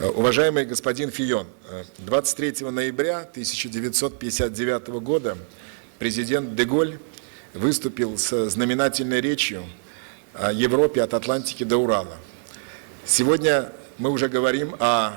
Уважаемый господин Фийон, 23 ноября 1959 года президент Деголь выступил с знаменательной речью о Европе от Атлантики до Урала. Сегодня мы уже говорим о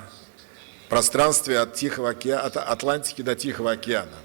пространстве от Атлантики до Тихого океана.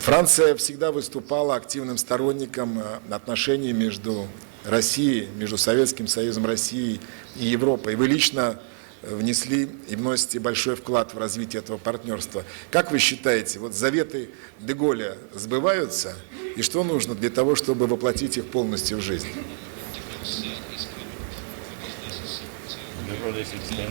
Франция всегда выступала активным сторонником отношений между Россией, между Советским Союзом России и Европой. И вы лично внесли и вносите большой вклад в развитие этого партнерства. Как вы считаете, вот заветы Деголя сбываются, и что нужно для того, чтобы воплотить их полностью в жизнь?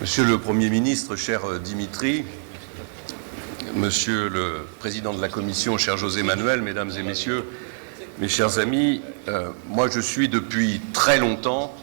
Monsieur le Premier ministre, cher Dimitri, Monsieur le Président de la Commission, cher José Manuel, Mesdames et Messieurs, mes chers amis, moi je suis depuis très longtemps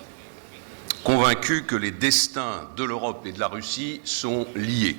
convaincu que les destins de l'Europe et de la Russie sont liés.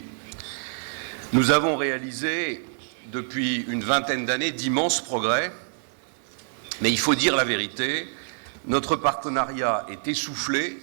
Nous avons réalisé depuis une vingtaine d'années d'immenses progrès, mais il faut dire la vérité, notre partenariat est essoufflé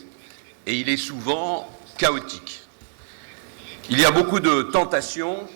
et il est souvent chaotique. Il y a beaucoup de tentations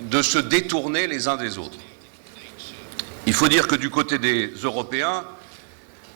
de se détourner les uns des autres. Il faut dire que du côté des Européens,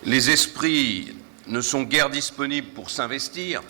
les esprits ne sont guère disponibles pour s'investir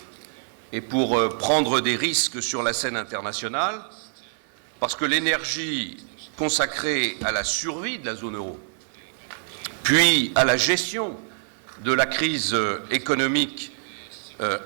et pour prendre des risques sur la scène internationale, parce que l'énergie consacrée à la survie de la zone euro, puis à la gestion de la crise économique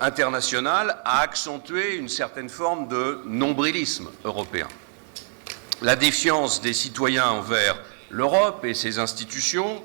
internationale, a accentué une certaine forme de nombrilisme européen. La défiance des citoyens envers l'Europe et ses institutions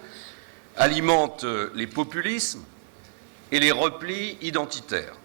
alimente les populismes et les replis identitaires.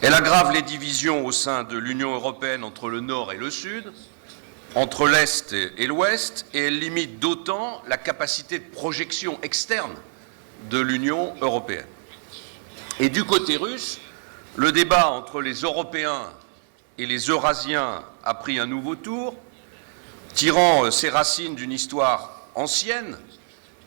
Elle aggrave les divisions au sein de l'Union européenne entre le Nord et le Sud, entre l'Est et l'Ouest, et elle limite d'autant la capacité de projection externe de l'Union européenne. Et du côté russe, le débat entre les Européens et les Eurasiens a pris un nouveau tour, tirant ses racines d'une histoire ancienne.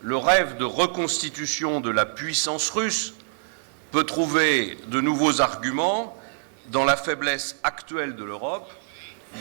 Le rêve de reconstitution de la puissance russe peut trouver de nouveaux arguments dans la faiblesse actuelle de l'Europe,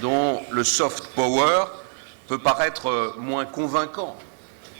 dont le soft power peut paraître moins convaincant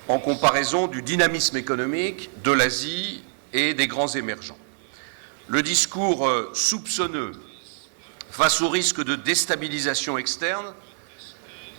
en comparaison du dynamisme économique de l'Asie et des grands émergents. Le discours soupçonneux face au risque de déstabilisation externe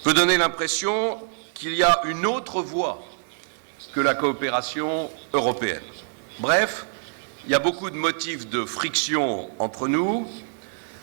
peut donner l'impression qu'il y a une autre voie que la coopération européenne. Bref, il y a beaucoup de motifs de friction entre nous.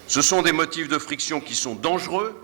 Ce sont des motifs de friction qui sont dangereux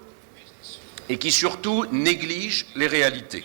et qui surtout négligent les réalités.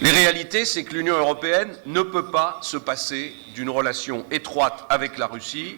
Les réalités, c'est que l'Union européenne ne peut pas se passer d'une relation étroite avec la Russie.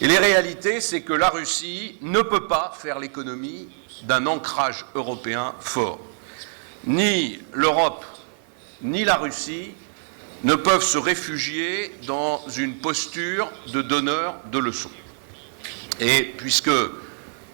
Et les réalités, c'est que la Russie ne peut pas faire l'économie d'un ancrage européen fort. Ni l'Europe, ni la Russie ne peuvent se réfugier dans une posture de donneur de leçons. Et puisque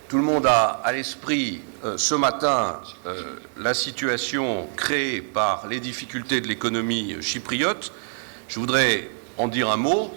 tout le monde a à l'esprit ce matin la situation créée par les difficultés de l'économie chypriote, je voudrais en dire un mot.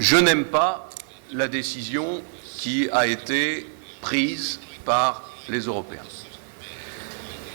Je n'aime pas la décision qui a été prise par les Européens.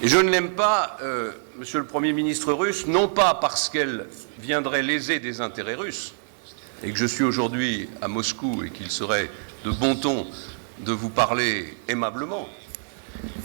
Et je ne l'aime pas, Monsieur le Premier ministre russe, non pas parce qu'elle viendrait léser des intérêts russes, et que je suis aujourd'hui à Moscou et qu'il serait de bon ton de vous parler aimablement,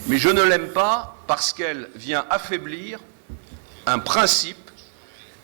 mais je ne l'aime pas parce qu'elle vient affaiblir un principe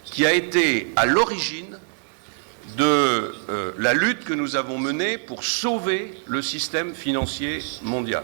qui a été à l'origine de la lutte que nous avons menée pour sauver le système financier mondial.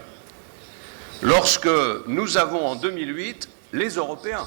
Lorsque nous avons, en 2008, les Européens,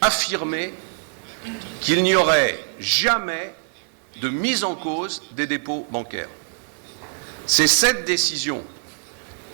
affirmé qu'il n'y aurait jamais de mise en cause des dépôts bancaires. C'est cette décision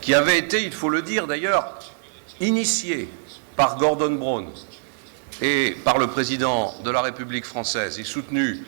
qui avait été, il faut le dire d'ailleurs, initiée par Gordon Brown et par le président de la République française et soutenue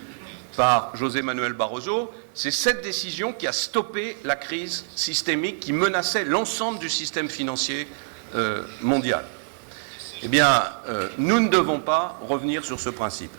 par José Manuel Barroso, c'est cette décision qui a stoppé la crise systémique qui menaçait l'ensemble du système financier mondial. Eh bien, nous ne devons pas revenir sur ce principe.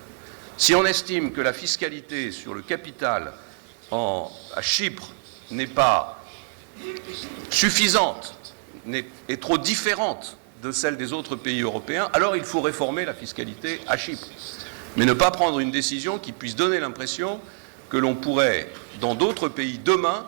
Si on estime que la fiscalité sur le capital à Chypre n'est pas suffisante, est trop différente de celle des autres pays européens, alors il faut réformer la fiscalité à Chypre. Mais ne pas prendre une décision qui puisse donner l'impression que l'on pourrait, dans d'autres pays demain,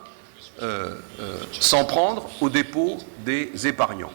s'en prendre au dépôt des épargnants.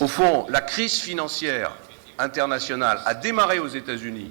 Au fond, la crise financière internationale a démarré aux États-Unis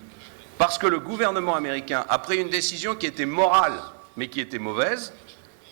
parce que le gouvernement américain a pris une décision qui était morale, mais qui était mauvaise,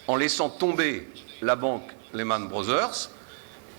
en laissant tomber la banque Lehman Brothers.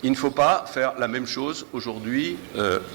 Il ne faut pas faire la même chose aujourd'hui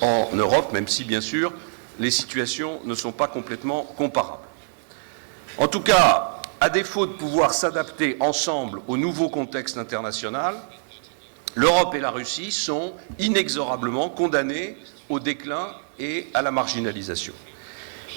en Europe, même si, bien sûr, les situations ne sont pas complètement comparables. En tout cas, à défaut de pouvoir s'adapter ensemble au nouveau contexte international, l'Europe et la Russie sont inexorablement condamnées au déclin et à la marginalisation.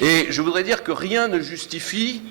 Et je voudrais dire que rien ne justifie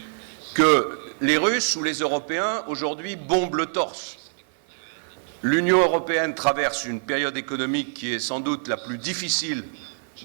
que les Russes ou les Européens aujourd'hui bombent le torse. L'Union européenne traverse une période économique qui est sans doute la plus difficile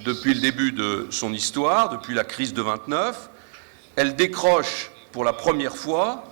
depuis le début de son histoire, depuis la crise de 29. Elle décroche pour la première fois,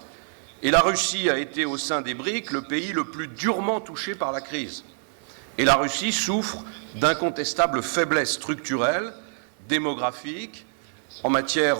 et la Russie a été au sein des BRICS le pays le plus durement touché par la crise. Et la Russie souffre d'incontestables faiblesses structurelles, démographiques, en matière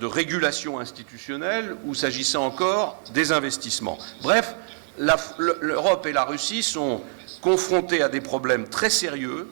de régulation institutionnelle ou s'agissant encore des investissements. Bref, l'Europe et la Russie sont confrontées à des problèmes très sérieux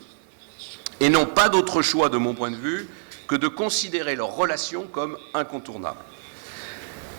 et n'ont pas d'autre choix, de mon point de vue, que de considérer leurs relations comme incontournables.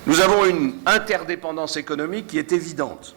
Nous avons une interdépendance économique qui est évidente.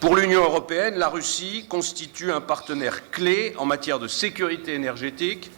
Pour l'Union européenne, la Russie constitue un partenaire clé en matière de sécurité énergétique,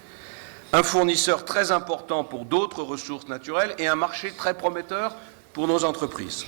un fournisseur très important pour d'autres ressources naturelles et un marché très prometteur pour nos entreprises.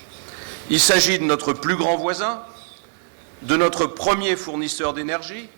Il s'agit de notre plus grand voisin, de notre premier fournisseur d'énergie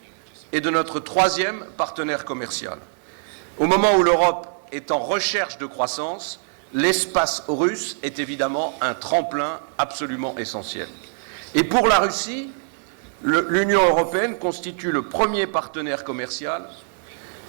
et de notre troisième partenaire commercial. Au moment où l'Europe est en recherche de croissance, l'espace russe est évidemment un tremplin absolument essentiel. Et pour la Russie, l'Union européenne constitue le premier partenaire commercial,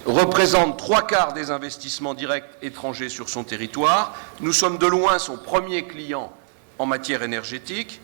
représente 3/4 des investissements directs étrangers sur son territoire. Nous sommes de loin son premier client en matière énergétique.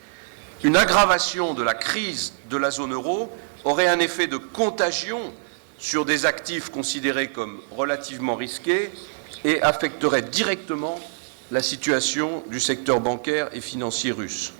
Une aggravation de la crise de la zone euro aurait un effet de contagion sur des actifs considérés comme relativement risqués et affecterait directement la situation du secteur bancaire et financier russe.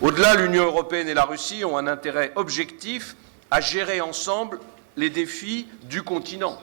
Au-delà, l'Union européenne et la Russie ont un intérêt objectif à gérer ensemble les défis du continent,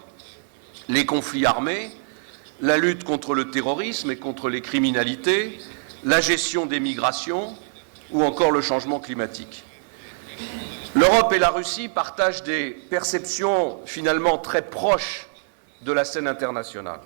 les conflits armés, la lutte contre le terrorisme et contre les criminalités, la gestion des migrations ou encore le changement climatique. L'Europe et la Russie partagent des perceptions finalement très proches de la scène internationale.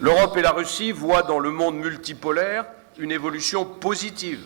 L'Europe et la Russie voient dans le monde multipolaire une évolution positive.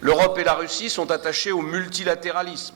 L'Europe et la Russie sont attachées au multilatéralisme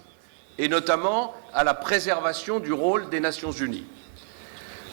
et notamment à la préservation du rôle des Nations unies.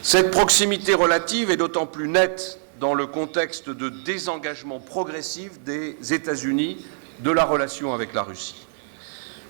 Cette proximité relative est d'autant plus nette dans le contexte de désengagement progressif des États-Unis de la relation avec la Russie.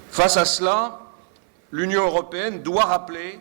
Face à cela, l'Union européenne doit rappeler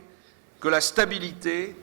que la stabilité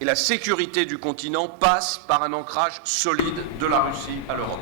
et la sécurité du continent passent par un ancrage solide de la Russie à l'Europe.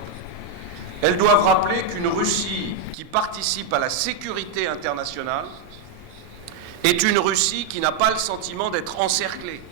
Elles doivent rappeler qu'une Russie qui participe à la sécurité internationale est une Russie qui n'a pas le sentiment d'être encerclée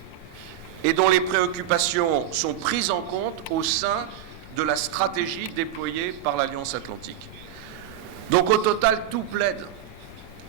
et dont les préoccupations sont prises en compte au sein de la stratégie déployée par l'Alliance atlantique. Donc au total, tout plaide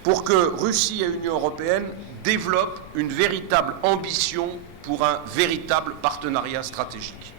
pour que Russie et Union européenne développent une véritable ambition pour un véritable partenariat stratégique.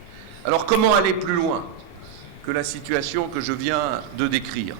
Alors comment aller plus loin que la situation que je viens de décrire?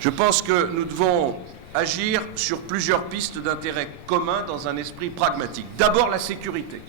Je pense que nous devons agir sur plusieurs pistes d'intérêt commun dans un esprit pragmatique. D'abord, la sécurité.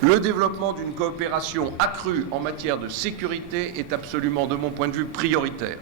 Le développement d'une coopération accrue en matière de sécurité est absolument, de mon point de vue, prioritaire.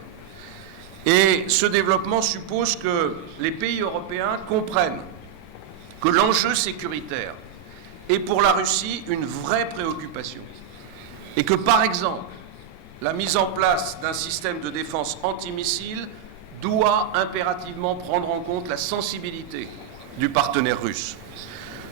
Et ce développement suppose que les pays européens comprennent que l'enjeu sécuritaire est pour la Russie une vraie préoccupation. Et que, par exemple, la mise en place d'un système de défense antimissile doit impérativement prendre en compte la sensibilité du partenaire russe.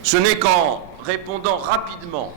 Ce n'est qu'en répondant rapidement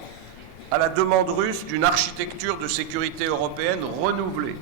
à la demande russe d'une architecture de sécurité européenne renouvelée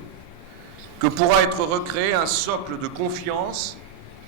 que pourra être recréé un socle de confiance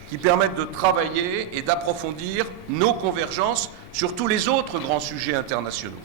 qui permette de travailler et d'approfondir nos convergences sur tous les autres grands sujets internationaux.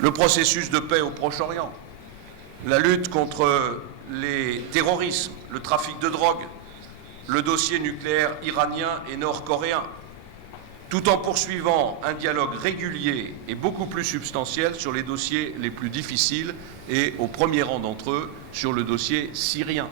Le processus de paix au Proche-Orient, la lutte contre les terrorismes, le trafic de drogue, le dossier nucléaire iranien et nord-coréen, tout en poursuivant un dialogue régulier et beaucoup plus substantiel sur les dossiers les plus difficiles et, au premier rang d'entre eux, sur le dossier syrien.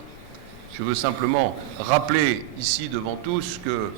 Je veux simplement rappeler ici devant tous que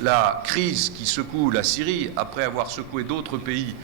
la crise qui secoue la Syrie, après avoir secoué d'autres pays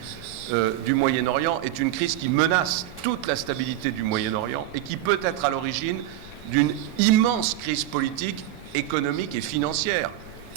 du Moyen-Orient, est une crise qui menace toute la stabilité du Moyen-Orient et qui peut être à l'origine d'une immense crise politique, économique et financière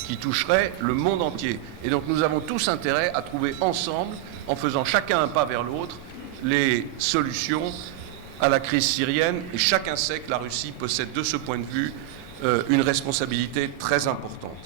qui toucherait le monde entier. Et donc nous avons tous intérêt à trouver ensemble, en faisant chacun un pas vers l'autre, les solutions à la crise syrienne. Et chacun sait que la Russie possède de ce point de vue une responsabilité très importante.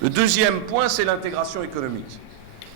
Le deuxième point, c'est l'intégration économique.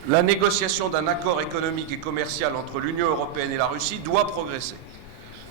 La négociation d'un accord économique et commercial entre l'Union européenne et la Russie doit progresser.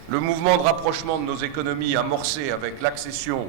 Le mouvement de rapprochement de nos économies amorcé avec l'accession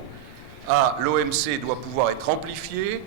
à l'OMC doit pouvoir être amplifié,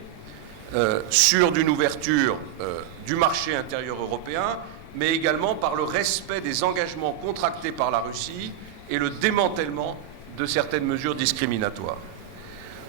sur d'une ouverture du marché intérieur européen, mais également par le respect des engagements contractés par la Russie et le démantèlement de certaines mesures discriminatoires.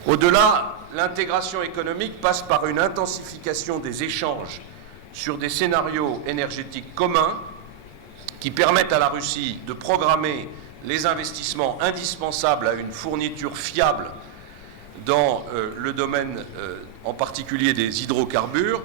Au-delà, l'intégration économique passe par une intensification des échanges sur des scénarios énergétiques communs qui permettent à la Russie de programmer les investissements indispensables à une fourniture fiable dans le domaine en particulier des hydrocarbures,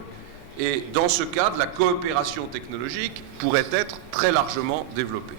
et dans ce cadre, la coopération technologique pourrait être très largement développée.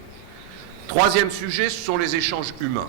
Troisième sujet, ce sont les échanges humains.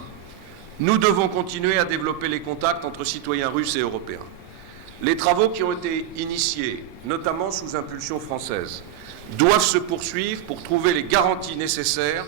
Nous devons continuer à développer les contacts entre citoyens russes et européens. Les travaux qui ont été initiés, notamment sous impulsion française, doivent se poursuivre pour trouver les garanties nécessaires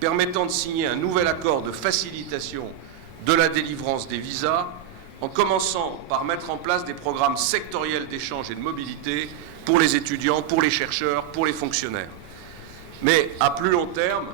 permettant de signer un nouvel accord de facilitation de la délivrance des visas, en commençant par mettre en place des programmes sectoriels d'échange et de mobilité pour les étudiants, pour les chercheurs, pour les fonctionnaires. Mais à plus long terme,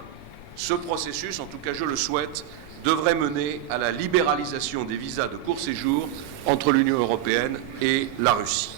ce processus, en tout cas je le souhaite, devrait mener à la libéralisation des visas de court séjour entre l'Union européenne et la Russie.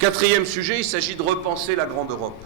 Quatrième sujet, il s'agit de repenser la Grande Europe.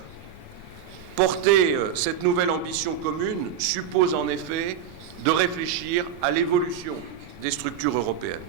Porter cette nouvelle ambition commune suppose en effet de réfléchir à l'évolution des structures européennes.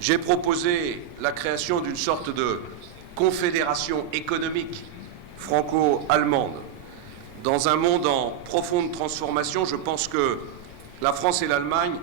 J'ai proposé la création d'une sorte de confédération économique franco-allemande. Dans un monde en profonde transformation, je pense que la France et l'Allemagne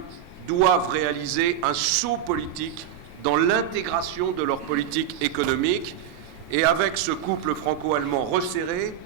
doivent réaliser un saut politique dans l'intégration de leur politique économique. Et avec ce couple franco-allemand resserré,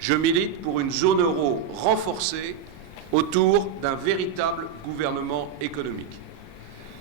je milite pour une zone euro renforcée autour d'un véritable gouvernement économique.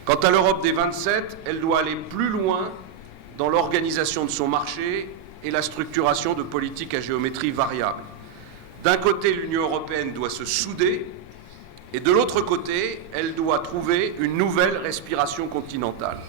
Quant à l'Europe des 27, elle doit aller plus loin dans l'organisation de son marché et la structuration de politiques à géométrie variable. D'un côté, l'Union européenne doit se souder, et de l'autre côté, elle doit trouver une nouvelle respiration continentale.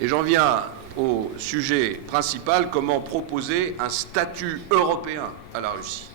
Et j'en viens au sujet principal, comment proposer un statut européen à la Russie.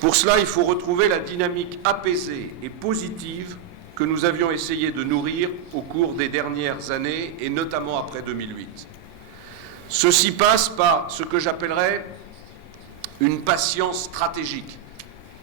Pour cela, il faut retrouver la dynamique apaisée et positive que nous avions essayé de nourrir au cours des dernières années, et notamment après 2008. Ceci passe par ce que j'appellerais une patience stratégique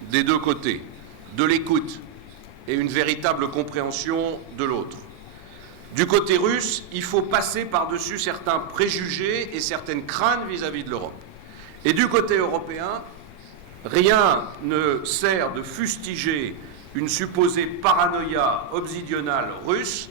des deux côtés, de l'écoute et une véritable compréhension de l'autre. Du côté russe, il faut passer par-dessus certains préjugés et certaines craintes vis-à-vis de l'Europe. Et du côté européen, rien ne sert de fustiger une supposée paranoïa obsidionale russe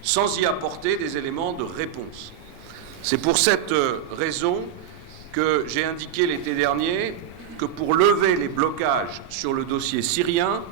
sans y apporter des éléments de réponse. C'est pour cette raison que j'ai indiqué l'été dernier que pour lever les blocages sur le dossier syrien,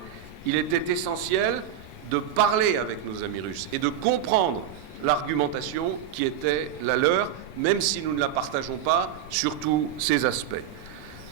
il était essentiel de parler avec nos amis russes et de comprendre l'argumentation qui était la leur, même si nous ne la partageons pas sur tous ces aspects.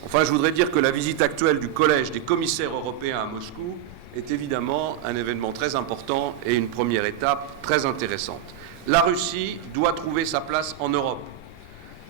Enfin, je voudrais dire que la visite actuelle du Collège des commissaires européens à Moscou est évidemment un événement très important et une première étape très intéressante. La Russie doit trouver sa place en Europe.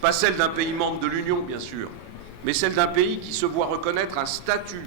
pas celle d'un pays membre de l'Union, bien sûr, mais celle d'un pays qui se voit reconnaître un statut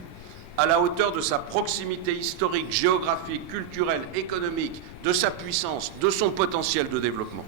à la hauteur de sa proximité historique, géographique, culturelle, économique, de sa puissance, de son potentiel de développement.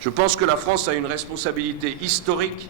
Je pense que la France a une responsabilité historique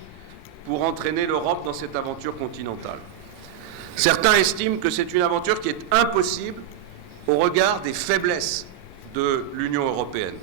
pour entraîner l'Europe dans cette aventure continentale. Certains estiment que c'est une aventure qui est impossible au regard des faiblesses de l'Union européenne.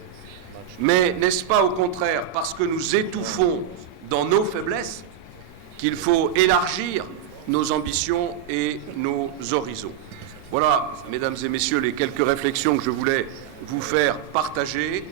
Mais n'est-ce pas au contraire parce que nous étouffons dans nos faiblesses qu'il faut élargir nos ambitions et nos horizons? Voilà, mesdames et messieurs, les quelques réflexions que je voulais vous faire partager.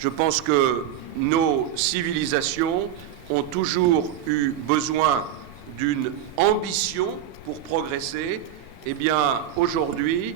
Je pense que nos civilisations ont toujours eu besoin d'une ambition pour progresser. Eh bien, aujourd'hui,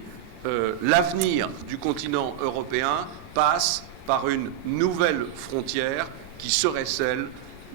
l'avenir du continent européen passe par une nouvelle frontière qui serait celle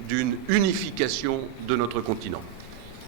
d'une unification de notre continent.